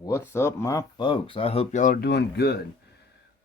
What's up, my folks? I hope y'all are doing good.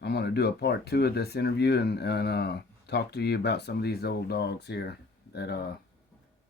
I'm going to do a part two of this interview and talk to you about some of these old dogs here that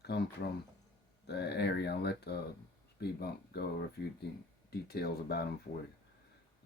come from the area. I'll let Speed Bump go over a few details about them for you.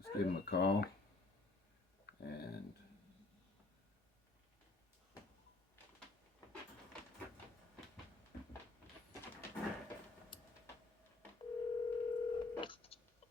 Let's give him a call. And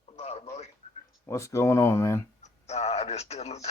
About it, buddy. what's going on, man? I just didn't.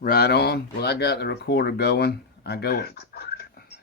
Right on. Well, I got the recorder going. I go.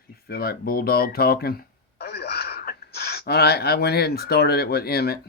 You feel like Bulldog talking? Oh yeah, All right, I went ahead and started it with Emmett.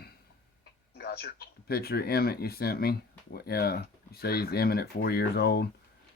gotcha. The picture of Emmett you sent me. You say he's Emmett at 4 years old.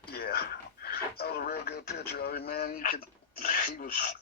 Yeah, that was a real good picture of him, man. He was,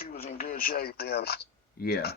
he was in good shape then. Yeah,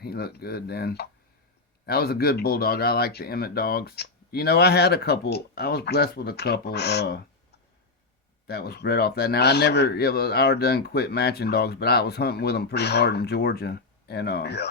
he looked good then. That was a good bulldog. I like the Emmett dogs. You know, I had a couple. I was blessed with a couple that was bred off that. Now I never, I already done quit matching dogs, but I was hunting with them pretty hard in Georgia, and Yeah,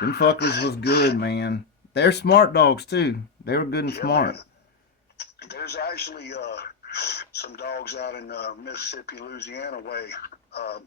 them fuckers was good, man. They're smart dogs too. They were good and yeah, man. smart. There's actually some dogs out in Mississippi, Louisiana way, uh,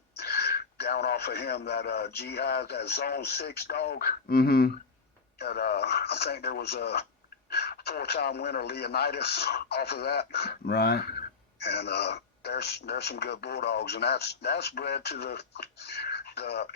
down off of him. That Jihad, that Zone 6 dog. Mm-hmm. That I think there was a four-time winner, Leonidas, off of that. Right. And there's some good bulldogs, and that's bred to the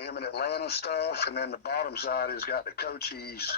Emmett Atlanta stuff, and then the bottom side has got the Cochise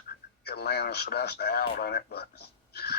Atlanta, so that's the out on it. But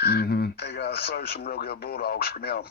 Mm-hmm. they got to throw some real good bulldogs for them,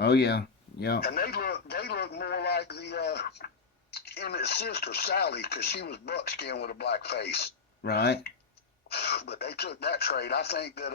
Oh yeah. Yeah. and they look more like the Emmett's sister Sally, because she was buckskin with a black face. Right. But they took that trait. I think that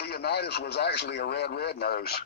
Leonidas was actually a red nose.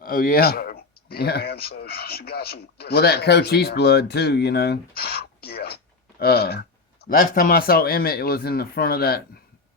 Oh yeah. So yeah, Yeah. man. So she got some Well, different that colors in Cochise there. blood too. You know. Yeah. Uh, Last time I saw Emmett, it was in the front of that.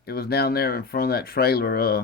It was down there in front of that trailer.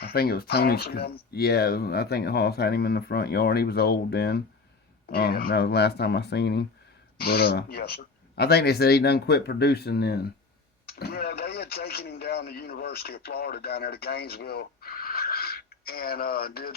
I think it was Tony's. Awesome, them. Yeah, I think Hoss had him in the front yard. He was old then. Yeah. That was the last time I seen him. But Yes, sir. I think they said he done quit producing then. Yeah, they had taken him down to University of Florida down there to Gainesville, and did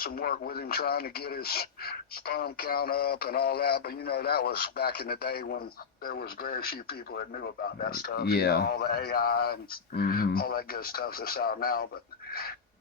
some work with him trying to get his sperm count up and all that. But that was back in the day when there was very few people that knew about that stuff. Yeah. All the AI and Mm-hmm. all that good stuff that's out now. But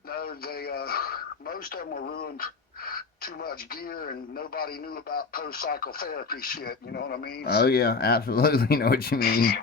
no, they most of them were ruined too much gear, and nobody knew about post-cycle therapy shit. You know what I mean? Oh yeah, absolutely know what you mean.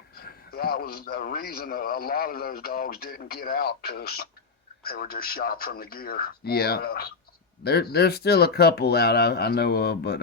That was the reason a lot of those dogs didn't get out, because they were just shot from the gear, more Yeah, or less. there's still a couple out I know of, but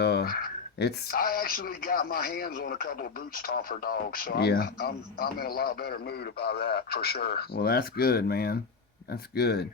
it's I actually got my hands on a couple of boot stomper dogs, so I'm yeah. I'm I'm in a lot better mood about that for sure. Well, that's good, man. That's good.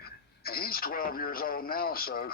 And he's 12 years old now, so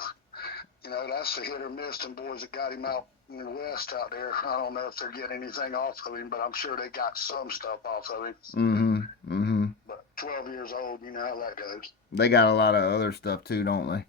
that's a hit or miss. Them boys that got him out in the West out there, I don't know if they're getting anything off of him, but I'm sure they got some stuff off of him. Mm-hmm. Mm-hmm. But 12 years old, you know how that goes. They got a lot of other stuff too, don't they?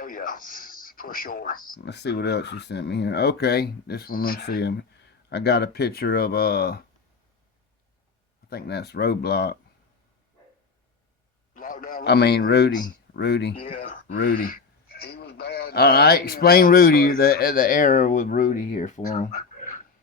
Oh yeah, for sure. Let's see what else you sent me here. Okay, this one. Let's see. I got a picture of I think that's Roadblock. Lockdown I Rudy, mean man. Rudy. Rudy. Yeah, Rudy. he was bad. All I right, seen him explain out there, Rudy. buddy. The error with Rudy here for him.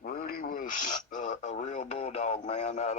Rudy was a real bulldog, man. That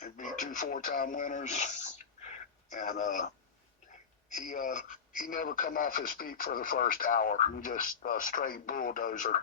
he beat two four-time winners, and he never come off his feet for the first hour. He just a straight bulldozer.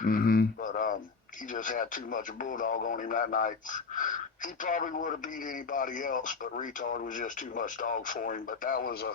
Mm-hmm. But he just had too much bulldog on him that night. He probably would have beat anybody else, but retard was just too much dog for him. But that was a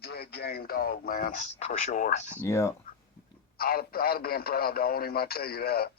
dead game dog, man, for sure. Yeah. I'd have been proud to own him, I tell you that.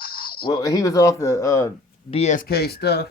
Well, he was off the DSK stuff.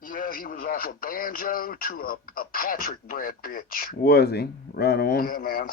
Yeah, he was off a banjo to a Patrick bred bitch. Was he? Right on. Yeah, man.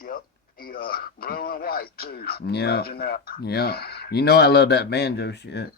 Yep. He blue and white too. Yeah. Imagine that. Yeah. You know I love that banjo shit.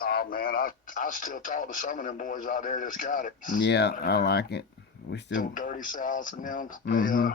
Oh man, I still talk to some of them boys out there that's got it. Yeah, I like it. We still. Old Dirty South and them. Mm-hmm.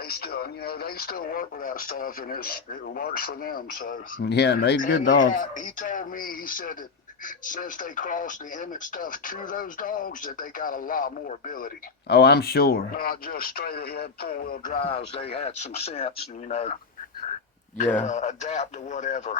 They still they still work with that stuff, and it works for them. So Yeah, they good and dogs. he told me, he said that since they crossed the Emmett stuff to those dogs, that they got a lot more ability. Oh, I'm sure. Not just straight ahead 4-wheel drives. They had some sense, and could Yeah. adapt to whatever.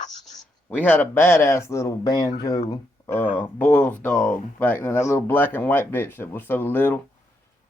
We had a badass little banjo Boyle's dog back then. That little black and white bitch that was so little.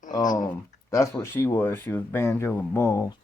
Mm-hmm. That's what she was. She was banjo and Boyle's.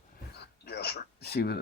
Yes, sir. She was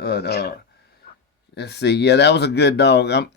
let's see. Yeah, that was a good dog.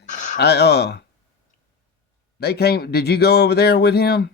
They came. Did you go over there with him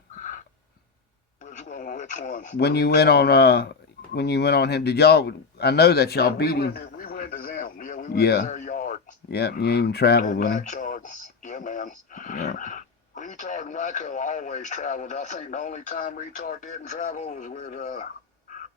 Which one? Which one? when you went on? When you went on him, did y'all? I know that y'all Yeah, beat him. we went to them. Yeah, we went to Yeah. their yard, Yep. You even their traveled with him. backyard. Yeah, man. Yeah. Retard and Wacko always traveled. I think the only time Retard didn't travel was with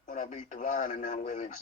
when I beat Divine and then with him.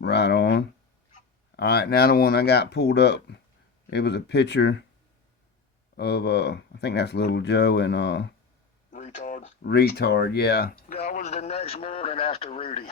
Right on. All right. Now the one I got pulled up. It was a picture of I think that's Little Joe and Retard. Yeah. That was the next morning after Rudy.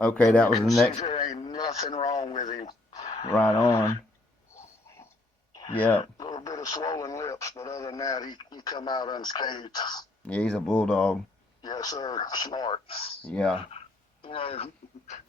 Okay, that was the next. There ain't nothing wrong with him. Right on. Yep. A little bit of swollen lips, but other than that, he come out unscathed. Yeah, he's a bulldog. Yes, sir. Smart. Yeah.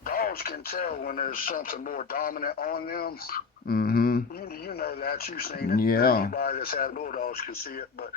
Dogs can tell when there's something more dominant on them. Mm-hmm. You know that. You've seen it. Yeah. Anybody that's had bulldogs can see it, but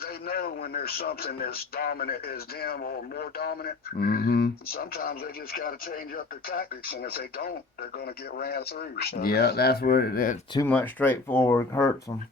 they know when there's something that's dominant as them or more dominant. Mm-hmm. Sometimes they just got to change up their tactics, and if they don't, they're going to get ran through. So yeah, that's where that's too much straightforward hurts them.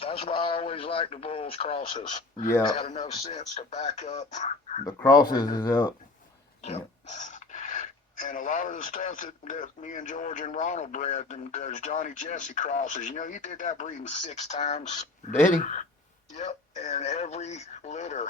that's why I always like the bulls crosses. Yeah. Got enough sense to back up. The crosses is up. Yep. And a lot of the stuff that me and George and Ronald bred, those Johnny Jesse crosses, he did that breeding 6 times. Did he? Yep. And every litter,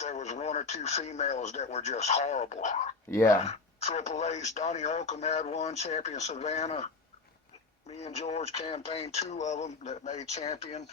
there was 1 or 2 females that were just horrible. Yeah. Triple H, Donnie Holcomb had one, Champion Savannah. Me and George campaigned 2 of them that made champion.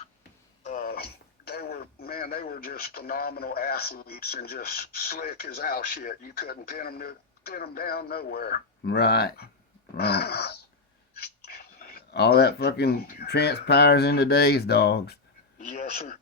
They were just phenomenal athletes and just slick as house shit. You couldn't pin them down nowhere. Right. All that fucking transpires in today's dogs. Yes, sir.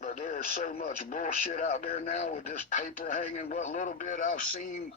But there is so much bullshit out there now with this paper hanging. What little bit I've seen,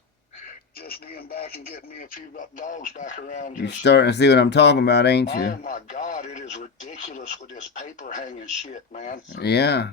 just being back and getting me a few dogs back around. You're starting to see what I'm talking about, ain't you? Oh my God, it is ridiculous with this paper hanging shit, man. Yeah.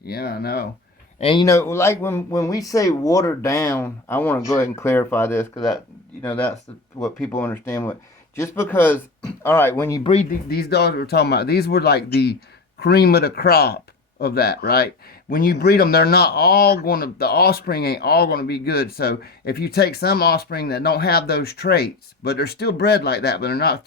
Yeah, I know. And like when we say watered down, I want to go ahead and clarify this because that's what people understand. Just because, all right, when you breed these dogs we're talking about, these were like the cream of the crop of that, right? When you breed them, they're not all the offspring ain't all going to be good. So if you take some offspring that don't have those traits, but they're still bred like that, but they're not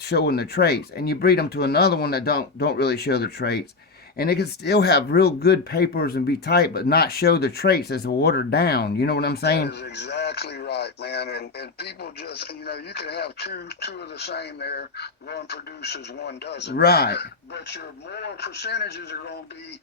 showing the traits, and you breed them to another one that don't really show the traits, and it can still have real good papers and be tight, but not show the traits as watered down. You know what I'm saying? That is exactly right, man. And people just, you can have two of the same there. One produces, one doesn't. Right. But your more percentages are going to be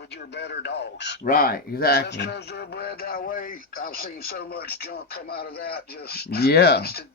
with your better dogs. Right, exactly. Just because they're bred that way, I've seen so much junk come out of that. Just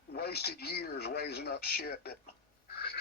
wasted years raising up shit that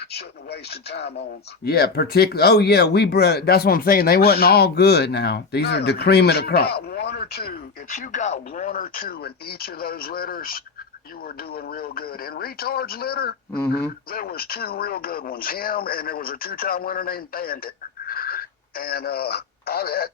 shouldn't have wasted time on. Yeah, particularly. Oh yeah, we bred. That's what I'm saying. They wasn't all good. Now these are the cream of the crop. If you got 1 or 2 in each of those litters, you were doing real good. In Retard's litter, there was 2 real good ones. Him and there was a 2-time winner named Bandit. And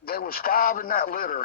there was 5 in that litter,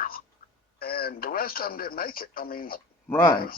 and the rest of them didn't make it. I mean, right.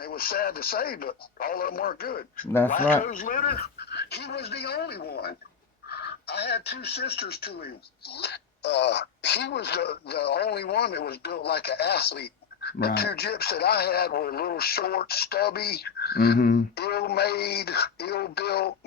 It was sad to say, but all of them weren't good. That's Wacko's right. litter, he was the only one. I had 2 sisters to him. He was the only one that was built like an athlete. Right. The 2 gyps that I had were a little short, stubby, ill-made, ill-built,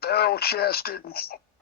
barrel-chested,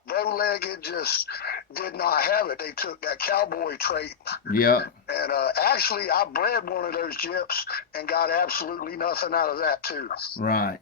bow-legged, just did not have it. They took that cowboy trait. Yeah. And actually, I bred one of those gyps and got absolutely nothing out of that, too. Right.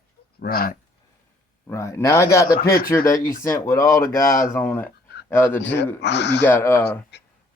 Now I got the picture that you sent with all the guys on it. The 2, you got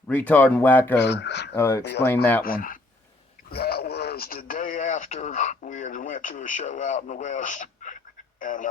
Retard and Wacko. Explain that one. That was the day after we had went to a show out in the West, and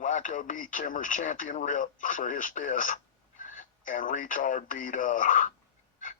Wacko beat Kimmer's champion Rip for his 5th. and Retard beat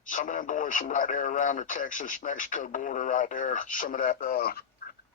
some of them boys from right there around the Texas-Mexico border right there. Some of that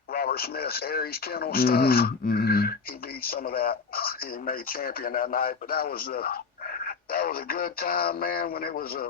Robert Smith's Aries Kennel stuff. Mm-hmm. He beat some of that. He made champion that night, but that was a good time, man. When it was a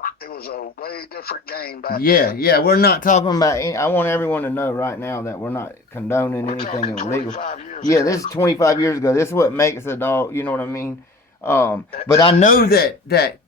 way different game back then. Yeah. We're not talking about. I want everyone to know right now that we're not condoning anything illegal. 25 years Yeah, ago. this is 25 years ago. This is what makes a dog. You know what I mean? But I know that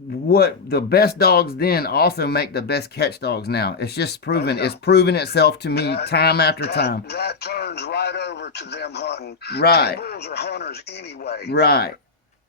what the best dogs then also make the best catch dogs now. It's just proven. Oh, yeah. It's proven itself to me time after time. That turns right over to them hunting. Right. Pitbulls are hunters anyway. Right.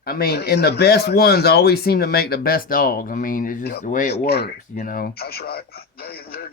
I mean, and the best ones always seem to make the best dogs. I mean, it's just Yep. the way it works, you know. That's right. They're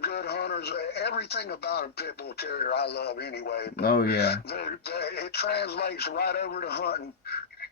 good hunters. Everything about a pit bull terrier I love anyway. Oh yeah. It translates right over to hunting,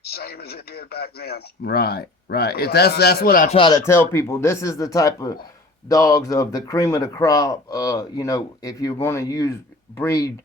same as it did back then. Right. That's what I try to tell people. This is the type of dogs of the cream of the crop. You know, if you're going to breed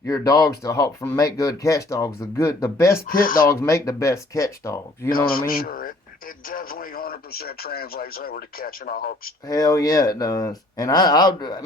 your dogs to make good catch dogs, the best pit dogs make the best catch dogs. You know what I mean? Sure. It definitely 100% translates over to catching a host. Hell yeah, it does. And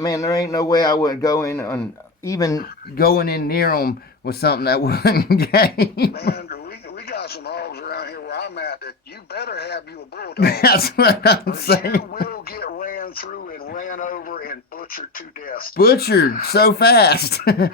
man, there ain't no way I would go in and even going in near them with something that wouldn't game. Man, we got some hogs around here where I'm at that you better have you a bulldog. That's what I'm saying. You will get ran through and ran over and butchered to death. Butchered so fast. And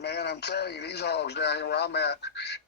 man, I'm telling you, these hogs down here where I'm at,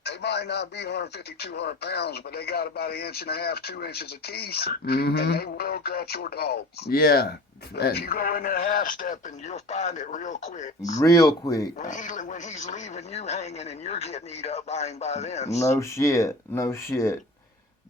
they might not be 150, 200 pounds, but they got about 1.5 inches, 2 inches of teeth, and they will gut your dog. Yeah. If you go in there half-stepping, you'll find it real quick. Real quick. When he's leaving you hanging and you're getting eat up by him by then. No shit.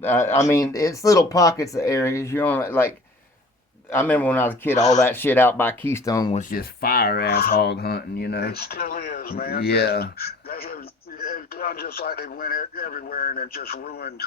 I mean, it's little pockets of areas. You're on, like, I remember when I was a kid, all that shit out by Keystone was just fire-ass hog hunting, you know? It still is, man. Yeah. They have done just like they went everywhere and it just ruined.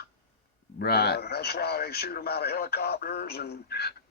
Right. That's why they shoot them out of helicopters and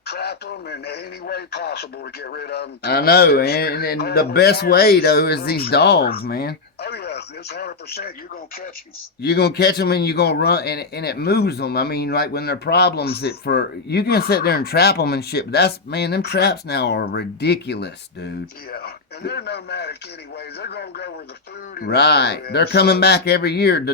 trap them in any way possible to get rid of them. I know, and the best way, though, is these dogs, man. Oh, yeah, it's 100%. You're going to catch them. You're going to catch them and you're going to run, and it moves them. I mean, like when there are problems, you can sit there and trap them and shit, but them traps now are ridiculous, dude. Yeah, and they're nomadic anyway. They're going to go where the food is. Right. They're coming back every year.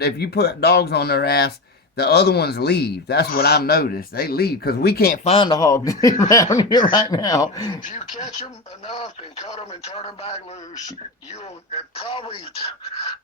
If you put dogs on their ass, the other ones leave. That's what I've noticed. They leave because we can't find a hog around here right now. If you catch them enough and cut them and turn them back loose, you'll probably,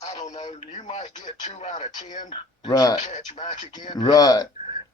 I don't know, you might get 2 out of 10 right. You catch back again. Right.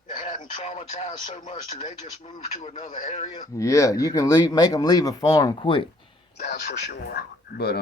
They hadn't traumatized so much that they just moved to another area. Yeah, you can make them leave a farm quick. That's for sure. But,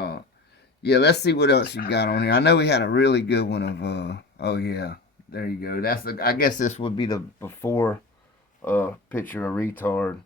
yeah, let's see what else you got on here. I know we had a really good one of, oh, yeah. There you go. I guess this would be the before picture of Retard.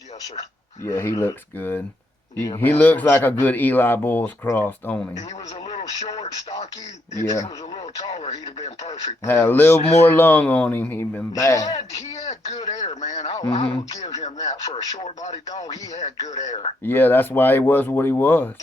Yes, sir. Yeah, he looks good. He looks like a good Eli Bulls cross, don't he? He was a little short, stocky. If he was a little taller, he'd have been perfect. Had a little more lung on him, he'd been bad. He had good air, man. I will give him that. For a short-bodied dog, he had good air. Yeah, that's why he was what he was.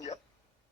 Yep.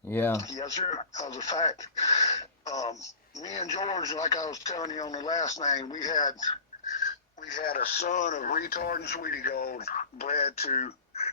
Yeah. Yes, sir. That was a fact. Me and George, like I was telling you on the last name, we had a son of Retard and Sweetie Gold bred to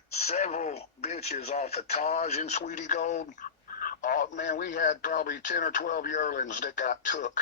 several bitches off of Taj and Sweetie Gold. Oh man, we had probably 10 or 12 yearlings that got took.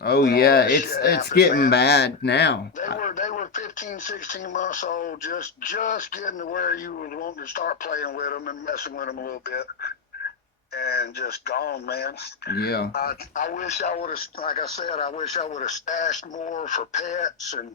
Oh yeah, it's getting bad now. They were 15, 16 months old, just getting to where you were wanting to start playing with them and messing with them a little bit. And just gone, man. Yeah. I wish I would have, like I said, I wish I would have stashed more for pets and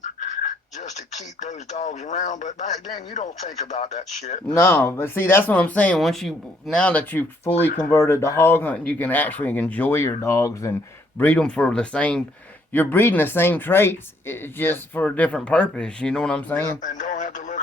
just to keep those dogs around. But back then, you don't think about that shit. No, but see, that's what I'm saying. Now that you've fully converted to hog hunting, you can actually enjoy your dogs and breed them for the same. You're breeding the same traits, it's just for a different purpose. You know what I'm saying? And don't have to look.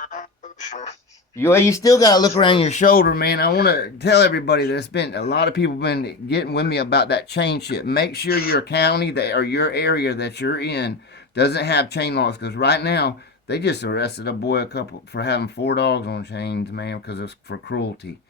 You still got to look around your shoulder, man. I want to tell everybody there's been a lot of people been getting with me about that chain shit. Make sure your county or your area that you're in doesn't have chain laws, because right now they just arrested a boy for having 4 dogs on chains, man, because it's for cruelty.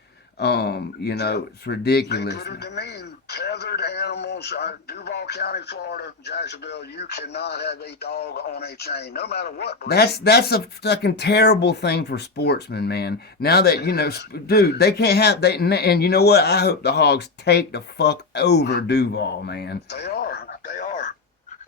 You know, Yep. it's They ridiculous. put it to me, tethered animals, Duval County, Florida, Jacksonville, you cannot have a dog on a chain, no matter what breed. That's a fucking terrible thing for sportsmen, man. Now that It you know, is. dude, they can't have they. And you know what? I hope the Hogs take the fuck over Duval, man. They are. They are.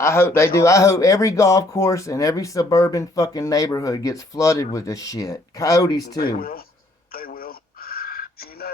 I hope they They do. I are. hope every golf course and every suburban fucking neighborhood gets flooded with this shit. Coyotes They too. will. They will. You know,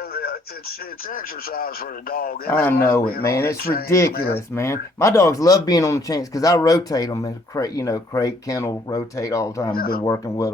it's exercise for the dog, and they I like know it, being man. on them It's chains, man. ridiculous, man. My dogs love being on the chains because I rotate them in crate, crate, kennel, rotate all the time. I've Yeah. been working with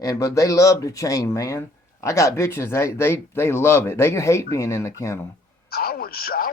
them, but they love the chain, man. I got bitches. They love it. They hate being in the kennel. I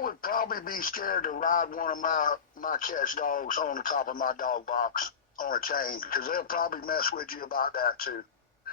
would probably be scared to ride one of my catch dogs on the top of my dog box on a chain because they'll probably mess with you about that too.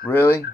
Really?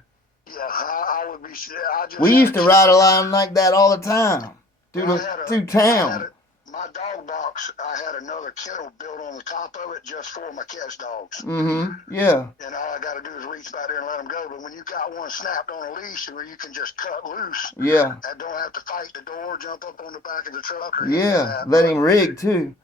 Yeah, I would be. I just We had a used to ride kennel. around like that all the time Well, through I had town. a, my dog box. I had another kennel built on the top of it just for my catch dogs. Mm-hmm. Yeah. And all I got to do is reach back there and let them go. But when you got one snapped on a leash where you can just cut loose, Yeah. I don't have to fight the door, jump up on the back of the truck, or any of Yeah. that. Let But him rig too.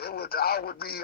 I would be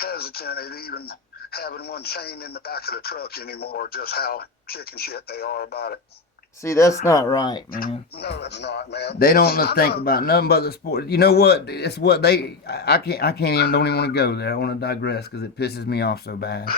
hesitant at even having one chain in the back of the truck anymore. Just how chicken shit they are about it. See, that's not right, man. No, it's not, man. They don't I think know. about nothing but the sport. You know what? It's what they. I can't even. Don't even want to go there. I want to digress because it pisses me off so bad.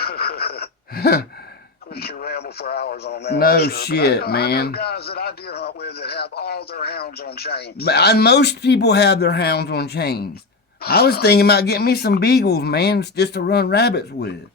We can ramble for hours on that, I'm No sure. But I know shit, I know man. guys that I deer hunt with that have all their hounds on chains. But most people have their hounds on chains. I was thinking about getting me some beagles, man, just to run rabbits with.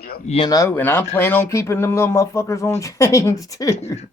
Yep. And I'm planning on keeping them little motherfuckers on chains too.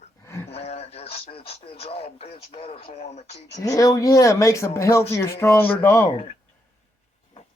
Man, it's better for them. It keeps them Hell from yeah, it makes getting a all their healthier, scales stronger sitting dog. there.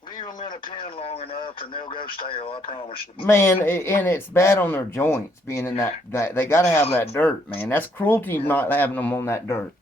Leave them in a pen long enough, and they'll go stale. I promise you. Man, and it's bad on their joints being in that they gotta have that dirt, man. That's cruelty Yep. not having them on that dirt.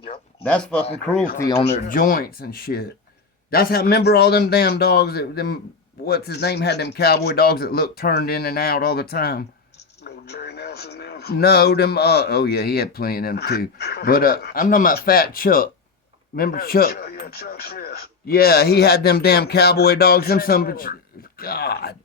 Yep. That's I fucking agree, cruelty hundred on their percent. joints and shit. That's how. Remember all them damn dogs that them. What's his name had them cowboy dogs that looked turned in and out all the time. Little Jerry Nelson them. No, them. Oh yeah, he had plenty of them too. But I'm talking about Fat Chuck. Remember Oh, Chuck? Chuck Smith. Yeah, he had them damn cowboy dogs. Them some. Trevor. God.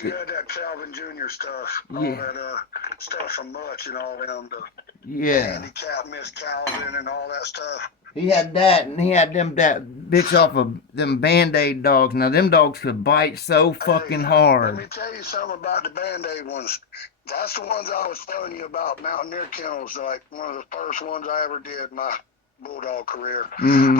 He had that Calvin Jr. stuff, all Yeah. that stuff from Much and all them, the Yeah. handicap Miss Calvin and all that stuff. He had that, and he had them that bitch off of them Band-Aid dogs. Now them dogs could bite so Hey, fucking let me hard. tell you something about the Band-Aid ones. That's the ones I was telling you about, Mountaineer Kennels, like one of the first ones I ever did in my bulldog career. Mm-hmm.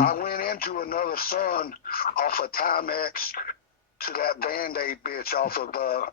I went into another son off of Timex to that Band-Aid bitch off of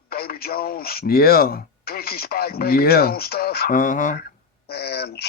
Baby Jones, Yeah. Pinky Spike Baby Yeah. Jones stuff. Uh-huh. And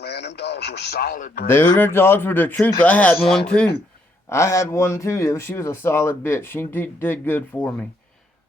man, them dogs were solid, bro. Their dogs were the truth. They I were had one solid. too. I had one too. She was a solid bitch. She did good for me.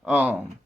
Um,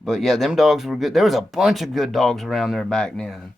but yeah, them dogs were good. There was a bunch of good dogs around there back then.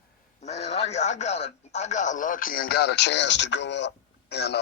Man, I got lucky and got a chance to go up and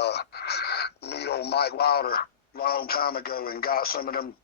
meet old Mike Wilder a long time ago and got some of them,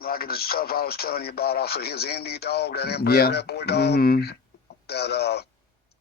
like the stuff I was telling you about off of his indie dog, that inbred Yeah. Red Boy dog. Mm-hmm. That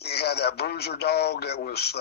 he had that bruiser dog that was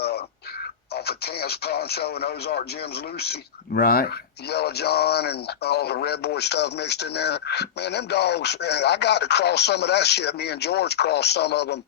off of Tance Poncho and Ozark Jim's Lucy, Right. Yellow John, and all the Red Boy stuff mixed in there. Man, them dogs, I got to cross some of that shit. Me and George crossed some of them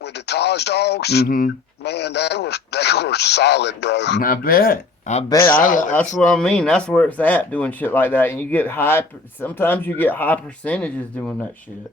with the Taj dogs. Mm-hmm. Man, they were solid, bro. I bet. I bet. Solid. That's what I mean. That's where it's at doing shit like that. And you get high. Sometimes you get high percentages doing that shit.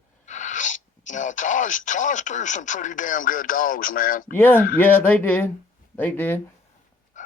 Now, Taj threw some pretty damn good dogs, man. Yeah, they did. They did.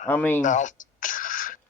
I mean, Now,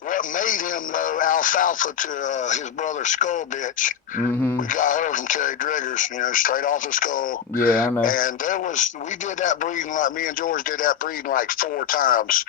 what made him though alfalfa to his brother Skull Bitch? mm-hmm. We got her from Terry Driggers, straight off the skull. Yeah, I know. And we did that breeding, like me and George did that breeding like 4 times.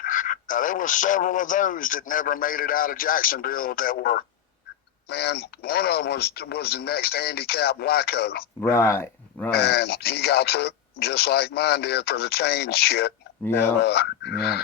Now, there was several of those that never made it out of Jacksonville that were, man, one of them was the next handicap Wacko. Right. And he got took just like mine did for the chain shit. Yeah. And, Yeah.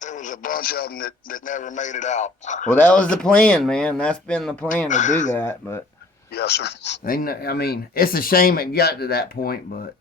there was a bunch of them that never made it out. Well, that was the plan, man. That's been the plan to do that, but Yes, sir. I mean, it's a shame it got to that point, but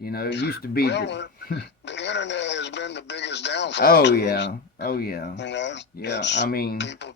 You know, it used to be. Well, the internet has been the biggest downfall Oh to them. yeah, oh yeah, You know, yeah. I it's mean, people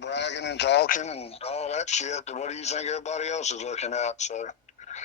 bragging and talking and all that shit. What do you think everybody else is looking at? So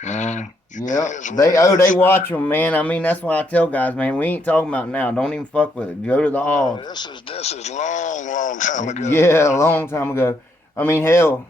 it yeah. is what They it they is. watch them, man. I mean, that's why I tell guys, man, we ain't talking about now. Don't even fuck with it. Go to the No, hogs. this is long time ago. Yeah, a long time ago. I mean, hell,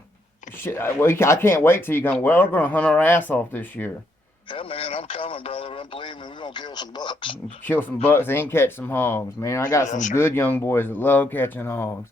shit. I can't wait till you go. Well, we're gonna hunt our ass off this year. Yeah, man, I'm coming, brother. Believe me, we're gonna kill some bucks. Kill some bucks and catch some hogs, man. I got Yes, some sir. good young boys that love catching hogs.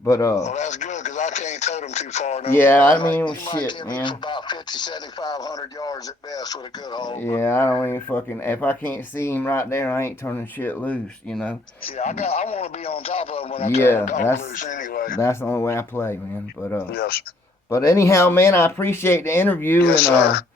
But Well, that's good because I can't tote them too far. No, yeah, I mean, you might shit, get me for man. about 50, 7,500 yards at best with a good hog. But Yeah, I don't even fucking. If I can't see him right there, I ain't turning shit loose. You know. yeah, I want to be on top of them when I turn a Yeah, dog loose anyway. that's the only way I play, man. Yes, But anyhow, man, I appreciate the interview, yes, and sir.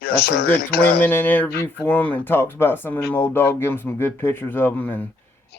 Yes, that's a sir. good twenty Anytime. minute interview for him, and talks about some of them old dogs, give him some good pictures of them,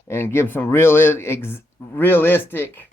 and give him some realistic.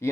They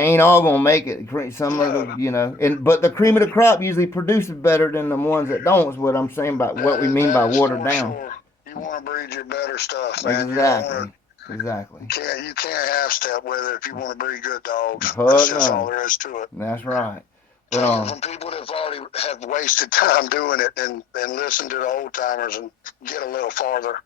ain't all gonna make it. Some of No, the, but the cream of the crop usually produces better than the ones that don't. Is what I'm saying about what we mean by that is watered for down. sure. You want to breed your better stuff, man. You don't want Exactly, exactly. you can't half step with it if you want to breed good dogs. That's Fuck just all no, there is to it. that's right. But Take it from people that already have wasted time doing it, and listen to the old timers and get a little farther.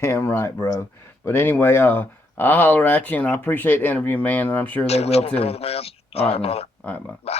damn right, bro. But anyway, I'll holler at you, and I appreciate the interview, man, and I'm sure they 10 will four, too. brother, man. All All right, right, man. brother. All right, bye. Bye.